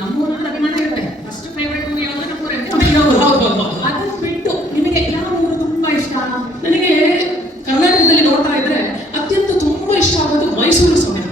ನಮ್ಮೂರಲ್ಲಿ ಅಭಿಮಾನ ಇರುತ್ತೆ. ಫಸ್ಟ್ ಫೇವರೇಟ್ ಮೂವಿ ಯಾವುದು ನಮ್ಮೂರಲ್ಲಿ. ಅದನ್ನು ಬಿಟ್ಟು ನಿಮಗೆ ಯಾವ ಊರು ತುಂಬಾ ಇಷ್ಟ? ನನಗೆ ಕರ್ನಾಟಕದಲ್ಲಿ ನೋಡ್ತಾ ಇದ್ರೆ ಅತ್ಯಂತ ತುಂಬಾ ಇಷ್ಟ ಆಗೋದು ಮೈಸೂರು ಸೊನ್ನೆ.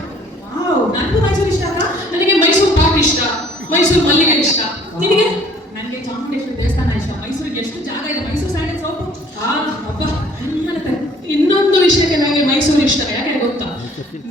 ನನಗೂ ಮೈಸೂರು ಇಷ್ಟ ಅಲ್ಲ. ನನಗೆ ಮೈಸೂರು ಪಾಕ್ ಇಷ್ಟ, ಮೈಸೂರು ಮಲ್ಲಿಗೆ ಇಷ್ಟ. ನಿನಗೆ? ನನಗೆ ಚಾಮುಂಡೇಶ್ವರಿ ದೇವಸ್ಥಾನ ಇಷ್ಟ. ಮೈಸೂರಿಗೆ ಎಷ್ಟು ಜಾಗ ಇದೆ, ಮೈಸೂರು ಸ್ಯಾಂಡಲ್ ಸೋಪು ಅಪ್ಪ ಅನ್ನತ್ತೆ. ಇನ್ನೊಂದು ವಿಷಯಕ್ಕೆ ನನಗೆ ಮೈಸೂರು ಇಷ್ಟ. ಯಾಕೆ ಗೊತ್ತಾ?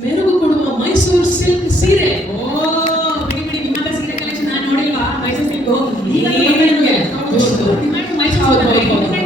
ಮೆರುಗು ಕೊಡುವ ಮೈಸೂರು ಸಿಲ್ಕ್ ಸೀರೆ. ಬಿಡಿ ಬಿಡಿ, ನಿಮ್ಮದ ಸೀರೆ ಕಲೆಕ್ಷನ್ ನಾನು ನೋಡಿಲ್ವಾ? ಮೈಸೂರು ಸಿಲ್ಕ್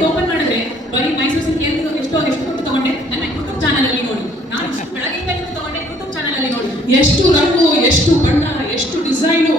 ಓಪನ್ ಮಾಡಿದ್ರೆ ಬರೀ ಮೈಸೂರು ಸಿಲ್ಕ್ ಎಷ್ಟು ಕೊಟ್ಟು ತಗೊಂಡೆ. ನನ್ನ ಯೂಟ್ಯೂಬ್ ಚಾನಲ್ ಅಲ್ಲಿ ನೋಡಿ. ನಾನು ಬೆಳಗ್ಗೆಯಿಂದ ತಗೊಂಡೆ, ಯೂಟ್ಯೂಬ್ ಚಾನಲ್ ಅಲ್ಲಿ ನೋಡಿ. ಎಷ್ಟು ರಂಗು, ಎಷ್ಟು ಬಣ್ಣ, ಎಷ್ಟು ಡಿಸೈನು.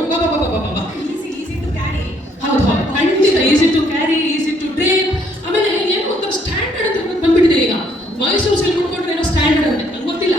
Easy to carry. ಹೌದು ಹೌದು, ಖಂಡಿತ easy to carry, easy to drape. ಆಮೇಲೆ ಏನೋ ಒಂಥರ ಸ್ಟ್ಯಾಂಡರ್ಡ್ ಅಂತ ಬಂದ್ಬಿಟ್ಟಿದೆ ಈಗ. ಮೈಸೂರು ಸಿಲ್ಕ್ ಉಟ್ಕೊಂಡ್ರೆ ಏನೋ ಸ್ಟ್ಯಾಂಡರ್ಡ್ ಅಂತ ನಂಗೆ ಗೊತ್ತಿಲ್ಲ.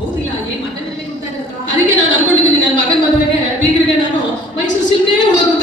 ಹೌದಿಲ್ಲ, ಏನ್ ಮಧ್ಯದಲ್ಲಿ ಗೊತ್ತಾ ಇದೆ. ಅದಕ್ಕೆ ನಾನು ಅನ್ಕೊಂಡಿದ್ದೀನಿ ನನ್ನ ಮಗನ ಮದುವೆಗೆ ಬೀಗರಿಗೆ ನಾನು ಮೈಸೂರು ಸಿಲ್ಕೇ ಉಡೋದು ಅಂತ.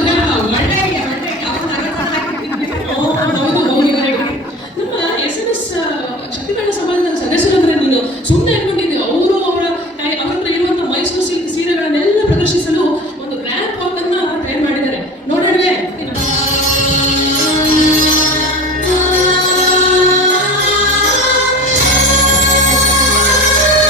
ನಮ್ಮ SMS ಶಕ್ತಿಕರಣ ಸಮಾಜದ ಸದಸ್ಯರಂದ್ರೆ ನೀನು ಸುಮ್ಮನೆ ಅನ್ಕೊಂಡಿದ್ದೆ. ಅವರು ಅವರ ಹತ್ರ ಇರುವಂತ ಮೈಸೂರು ಸಿಲ್ಕ್ ಸೀರೆಗಳನ್ನೆಲ್ಲ ಪ್ರದರ್ಶಿಸಲು ಒಂದು ರ್ಯಾಂಪ್ ವಾಕ್ ಅನ್ನ ತಯಾರು ಮಾಡಿದ್ದಾರೆ. ನೋಡೋಣವೇ?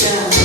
Nice.